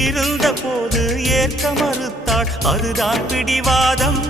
இருந்த போது ஏற்க மறுத்தாள், அதுதான் பிடிவாதம்.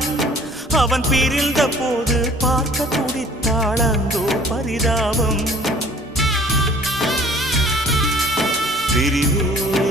அவன் பிரிந்த போது பார்க்க துடித்தாள், அந்தோ பரிதாபம். பிரிவே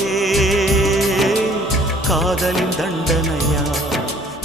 காதலின் தண்டனையா,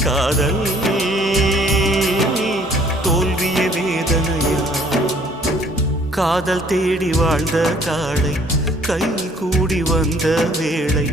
காதல் தோல்விய வேதனையா? காதல் தேடி வாழ்ந்த காளை கை கூடி வந்த வேளை,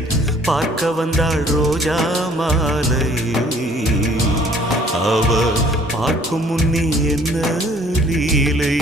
பார்க்க வந்தாள் ரோஜா மாலை. அவ பார்க்கும் முன்னே என்ன லீலை?